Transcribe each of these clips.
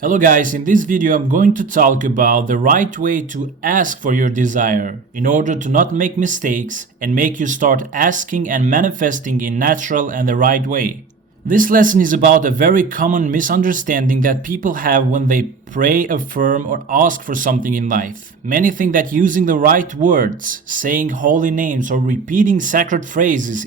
Hello guys, in this video I'm going to talk about the right way to ask for your desire in order to not make mistakes and make you start asking and manifesting in natural and the right way. This lesson is about a very common misunderstanding that people have when they pray, affirm or ask for something in life. Many think that using the right words, saying holy names or repeating sacred phrases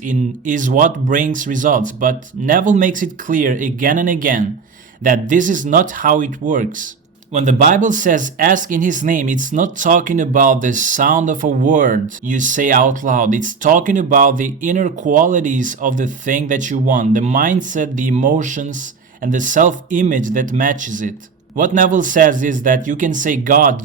is what brings results, but Neville makes it clear again and again that this is not how it works. When the Bible says ask in His name, it's not talking about the sound of a word you say out loud. It's talking about the inner qualities of the thing that you want, the mindset, the emotions, and the self-image that matches it. What Neville says is that you can say God,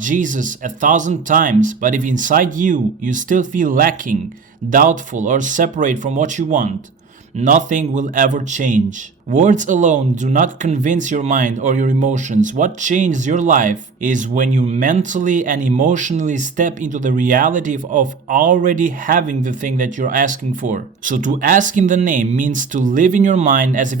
Jesus 1,000 times, but if inside you still feel lacking, doubtful, or separate from what you want, nothing will ever change. Words alone do not convince your mind or your emotions. What changes your life is when you mentally and emotionally step into the reality of already having the thing that you're asking for. So to ask in the name means to live in your mind as if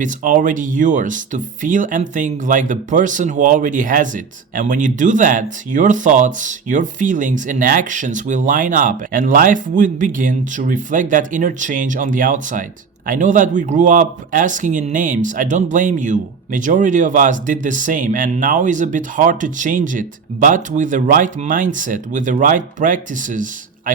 it's already yours, to feel and think like the person who already has it. And when you do that, your thoughts, your feelings and actions will line up and life will begin to reflect that inner change on the outside. I know that we grew up asking in names. I don't blame you. Majority of us did the same and now is a bit hard to change it. But with the right mindset, with the right practices, I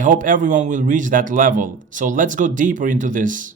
hope everyone will reach that level. So let's go deeper into this.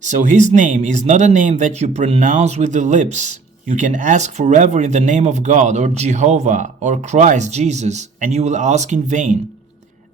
So His name is not a name that you pronounce with the lips. You can ask forever in the name of God or Jehovah or Christ Jesus and you will ask in vain.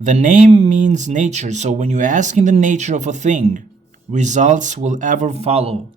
The name means nature, so when you ask in the nature of a thing, results will ever follow.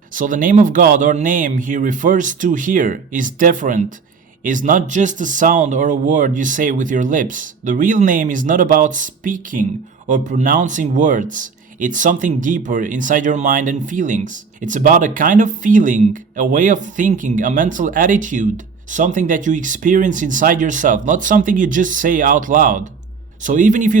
So the name of God or name He refers to here is different. It's not just a sound or a word you say with your lips. The real name is not about speaking or pronouncing words. It's something deeper inside your mind and feelings. It's about a kind of feeling, a way of thinking, a mental attitude, something that you experience inside yourself, not something you just say out loud. So even if you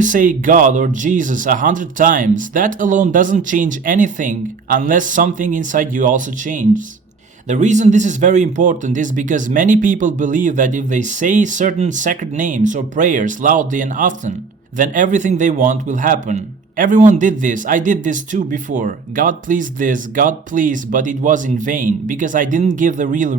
say God or Jesus 100 times, that alone doesn't change anything unless something inside you also changes. The reason this is very important is because many people believe that if they say certain sacred names or prayers loudly and often, then everything they want will happen. Everyone did this, I did this too before. God please this, God please, but it was in vain because I didn't give the real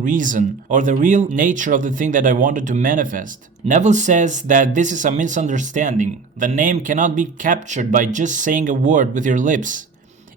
reason or the real nature of the thing that I wanted to manifest. Neville says that this is a misunderstanding. The name cannot be captured by just saying a word with your lips.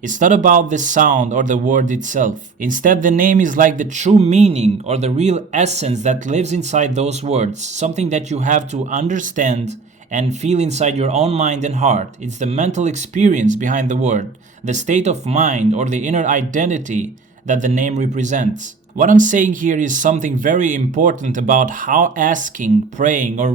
It's not about the sound or the word itself. Instead, the name is like the true meaning or the real essence that lives inside those words, something that you have to understand and feel inside your own mind and heart. It's the mental experience behind the word, the state of mind or the inner identity that the name represents. What I'm saying here is something very important about how asking, praying or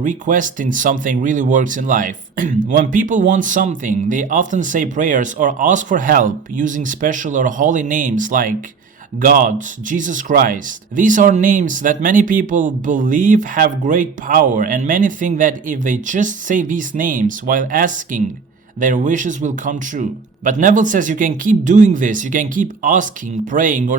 requesting something really works in life. When people want something, they often say prayers or ask for help using special or holy names like God, Jesus Christ. These are names that many people believe have great power, and many think that if they just say these names while asking, their wishes will come true. But Neville says you can keep doing this, you can keep asking, praying or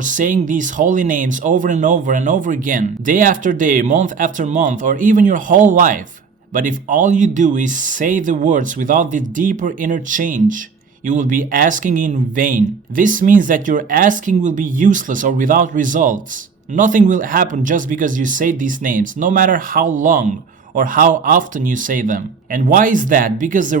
saying these holy names over and over and over again, day after day, month after month, or even your whole life. But if all you do is say the words without the deeper inner change, you will be asking in vain. This means that your asking will be useless or without results. Nothing will happen just because you say these names, no matter how long or how often you say them. And why is that? Because the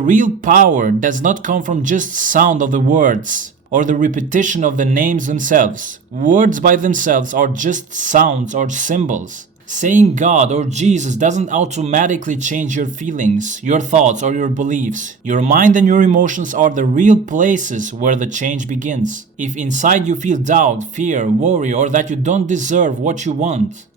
real power does not come from just sound of the words or the repetition of the names themselves. Words by themselves are just sounds or symbols. Saying God or Jesus doesn't automatically change your feelings, your thoughts or your beliefs. Your mind and your emotions are the real places where the change begins. If inside you feel doubt, fear, worry or that you don't deserve what you want,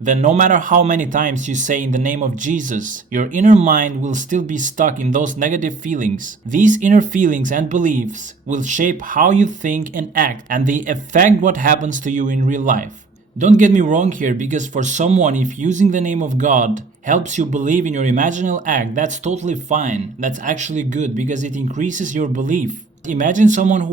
then no matter how many times you say in the name of Jesus, your inner mind will still be stuck in those negative feelings. These inner feelings and beliefs will shape how you think and act, and they affect what happens to you in real life. Don't get me wrong here, because for someone, if using the name of God helps you believe in your imaginal act, that's totally fine. That's actually good because it increases your belief. Imagine someone who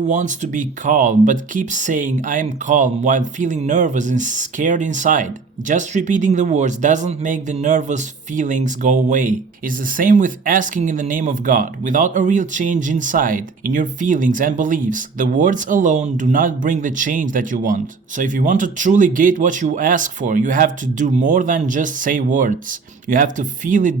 wants to be calm but keeps saying I am calm while feeling nervous and scared inside. Just repeating the words doesn't make the nervous feelings go away. It's the same with asking in the name of God. Without a real change inside, in your feelings and beliefs, the words alone do not bring the change that you want. So if you want to truly get what you ask for, you have to do more than just say words. You have to feel it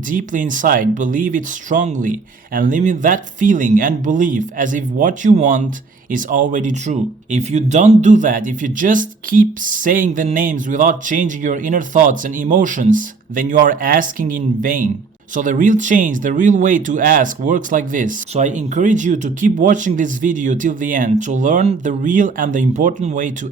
deeply inside, believe it strongly, and live in that feeling and belief as if what you want is already true. If you don't do that, if you just keep saying the names without changing your inner thoughts and emotions, then you are asking in vain. So the real change, the real way to ask works like this. So I encourage you to keep watching this video till the end to learn the real and the important way to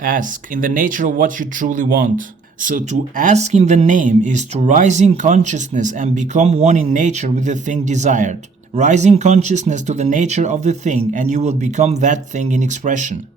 ask in the nature of what you truly want. So to ask in the name is to rise in consciousness and become one in nature with the thing desired. Rise in consciousness to the nature of the thing and you will become that thing in expression.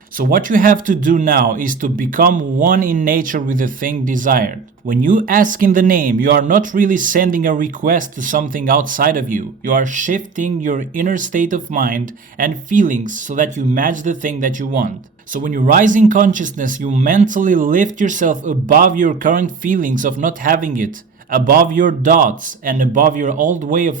So what you have to do now is to become one in nature with the thing desired. When you ask in the name, you are not really sending a request to something outside of you. You are shifting your inner state of mind and feelings so that you match the thing that you want. So when you rise in consciousness, you mentally lift yourself above your current feelings of not having it, above your thoughts and above your old way of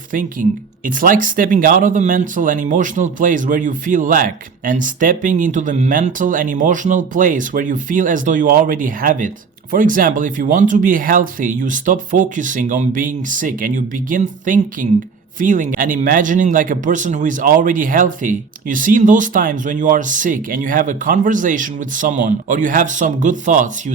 thinking. It's like stepping out of the mental and emotional place where you feel lack and stepping into the mental and emotional place where you feel as though you already have it. For example, if you want to be healthy, you stop focusing on being sick and you begin thinking, feeling and imagining like a person who is already healthy. You see, in those times when you are sick and you have a conversation with someone or you have some good thoughts, you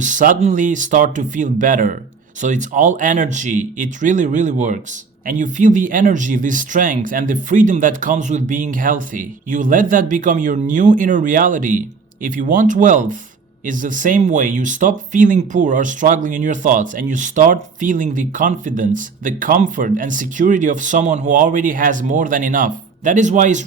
suddenly start to feel better. So it's all energy. It really works. And you feel the energy, the strength and the freedom that comes with being healthy. You let that become your new inner reality. If you want wealth, it's the same way. You stop feeling poor or struggling in your thoughts and you start feeling the confidence, the comfort and security of someone who already has more than enough. That is why it's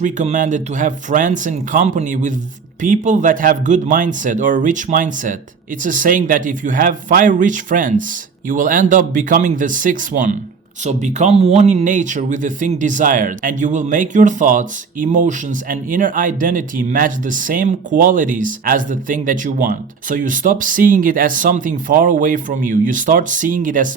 recommended to have friends and company with people that have good mindset or a rich mindset. It's a saying that if you have 5 rich friends, you will end up becoming the 6th one. So become one in nature with the thing desired and you will make your thoughts, emotions and inner identity match the same qualities as the thing that you want. So you stop seeing it as something far away from you. You start seeing it as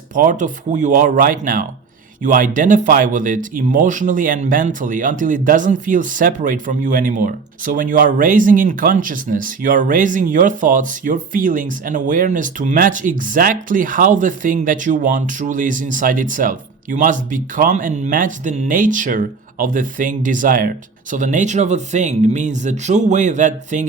part of who you are right now. You identify with it emotionally and mentally until it doesn't feel separate from you anymore. So when you are raising in consciousness, you are raising your thoughts, your feelings and awareness to match exactly how the thing that you want truly is inside itself. You must become and match the nature of the thing desired. So the nature of a thing means the true way that thing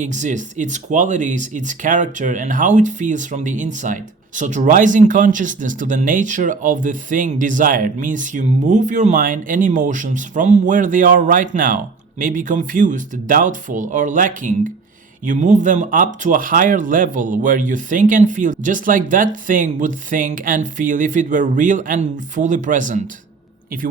exists, its qualities, its character and how it feels from the inside. So to rise in consciousness to the nature of the thing desired means you move your mind and emotions from where they are right now, maybe confused, doubtful or lacking. You move them up to a higher level where you think and feel just like that thing would think and feel if it were real and fully present. If you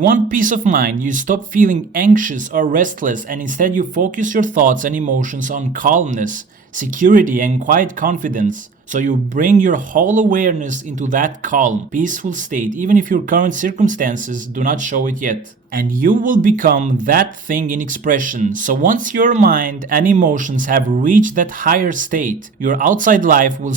want peace of mind, you stop feeling anxious or restless and instead you focus your thoughts and emotions on calmness, security and quiet confidence. So you bring your whole awareness into that calm, peaceful state, even if your current circumstances do not show it yet. And you will become that thing in expression. So once your mind and emotions have reached that higher state, your outside life will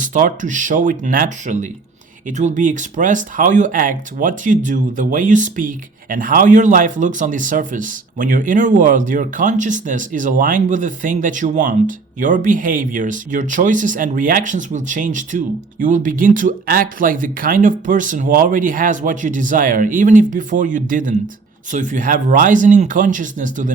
start to show it naturally. It will be expressed how you act, what you do, the way you speak, and how your life looks on the surface. When your inner world, your consciousness is aligned with the thing that you want, your behaviors, your choices and reactions will change too. You will begin to act like the kind of person who already has what you desire, even if before you didn't. So if you have risen in consciousness to the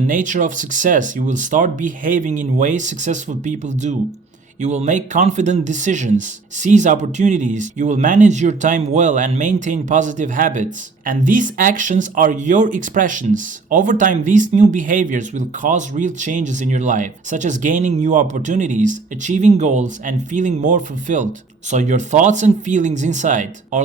nature of success, you will start behaving in ways successful people do. You will make confident decisions, seize opportunities, you will manage your time well and maintain positive habits. And these actions are your expressions. Over time, these new behaviors will cause real changes in your life, such as gaining new opportunities, achieving goals, and feeling more fulfilled. So your thoughts and feelings inside are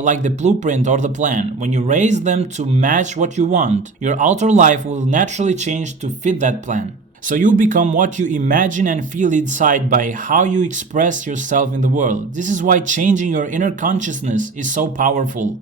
like the blueprint or the plan. When you raise them to match what you want, your outer life will naturally change to fit that plan. So you become what you imagine and feel inside by how you express yourself in the world. This is why changing your inner consciousness is so powerful,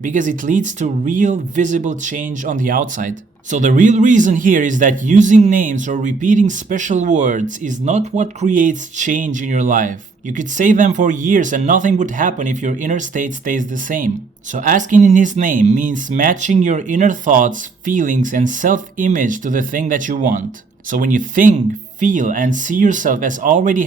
because it leads to real visible change on the outside. So the real reason here is that using names or repeating special words is not what creates change in your life. You could say them for years and nothing would happen if your inner state stays the same. So asking in His name means matching your inner thoughts, feelings, and self-image to the thing that you want. So when you think, feel, and see yourself as already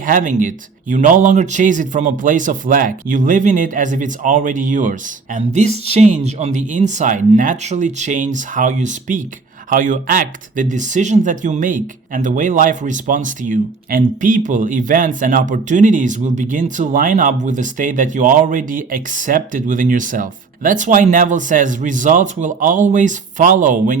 having it, you no longer chase it from a place of lack. You live in it as if it's already yours. And this change on the inside naturally changes how you speak, how you act, the decisions that you make, and the way life responds to you. And people, events, and opportunities will begin to line up with the state that you already accepted within yourself. That's why Neville says results will always follow when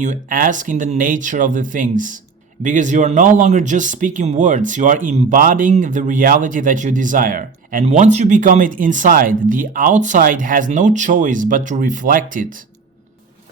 you ask in the nature of the things. Because you are no longer just speaking words, you are embodying the reality that you desire. And once you become it inside, the outside has no choice but to reflect it.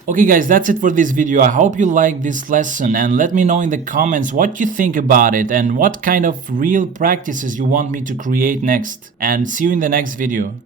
Okay guys, that's it for this video. I hope you liked this lesson and let me know in the comments what you think about it and what kind of real practices you want me to create next. And see you in the next video.